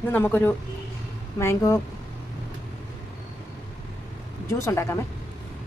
ഇന്ന് നമുക്കൊരു mango juice ഉണ്ടാക്കാമേ.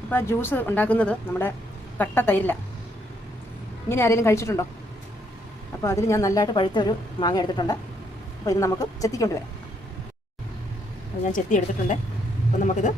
അപ്പോൾ ആ ജ്യൂസ് ഉണ്ടാക്കുന്നത് നമ്മുടെ കട്ട തൈരില്ല. ഇങ്ങനെ ആരെങ്കിലും കഴിച്ചിട്ടുണ്ടോ? അപ്പോൾ അതിൽ ഞാൻ നല്ലതായിട്ട് പഴുത്ത ഒരു മാങ്ങ എടുത്തിട്ടുണ്ട്. അപ്പോൾ ഇത് നമുക്ക് ചെത്തിക്കൊണ്ട് വരാം. അത് ഞാൻ ചെത്തി എടുത്തിട്ടുണ്ട്. അപ്പോൾ നമുക്കിത്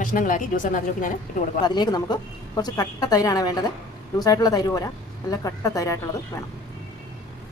കഷ്ണങ്ങളാക്കി ജ്യൂസറിനകത്തിലേക്ക് ഞാൻ ഇട്ട് കൊടുക്കും. അതിലേക്ക് നമുക്ക് കുറച്ച് കട്ട തൈരാണ് വേണ്ടത്. ജ്യൂസായിട്ടുള്ള തൈര് പോരാ, നല്ല കട്ട തൈരായിട്ടുള്ളത് വേണം.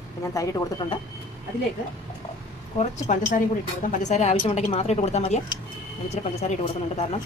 അപ്പോൾ ഞാൻ തൈരിട്ട് കൊടുത്തിട്ടുണ്ട്. അതിലേക്ക് കുറച്ച് പഞ്ചസാരയും കൂടി ഇട്ട് കൊടുക്കാം. പഞ്ചസാര ആവശ്യമുണ്ടെങ്കിൽ മാത്രം ഇട്ട് കൊടുത്താൽ മതിയെ. ഞാൻ ഇച്ചിരി പഞ്ചസാര ഇട്ട് കൊടുക്കുന്നുണ്ട്, കാരണം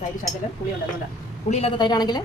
തൈര് ശകലം പുളിയുണ്ട്. അതുകൊണ്ട് പുളിയില്ലാത്ത തൈരാണെങ്കിൽ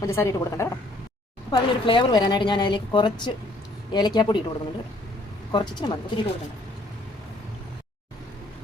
പഞ്ചസാര ഇട്ട് കൊടുക്കണ്ട കേട്ടോ. അപ്പോൾ അതിനൊരു ഫ്ലേവർ വരാനായിട്ട് ഞാൻ അതിലേക്ക് കുറച്ച് ഏലക്കാപ്പൊടി ഇട്ട് കൊടുക്കുന്നുണ്ട്. കുറച്ച് ഇച്ചിരി മതി, ഒത്തിരി ഇട്ട് കൊടുക്കണ്ട.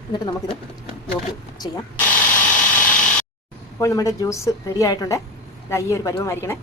എന്നിട്ട് നമുക്കിത് നോക്കി ചെയ്യാം. ഇപ്പോൾ നമ്മുടെ ജ്യൂസ് റെഡി ആയിട്ടുണ്ട്. ഈ ഒരു പരുവമായിരിക്കണേ,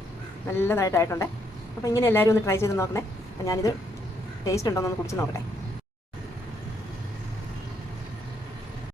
നല്ലതായിട്ടായിട്ടുണ്ട്. അപ്പോൾ ഇങ്ങനെ എല്ലാവരും ഒന്ന് ട്രൈ ചെയ്ത് നോക്കണേ. അപ്പോൾ ഞാനിത് ടേസ്റ്റ് ഉണ്ടോ എന്നൊന്ന് കുടിച്ച് നോക്കട്ടെ.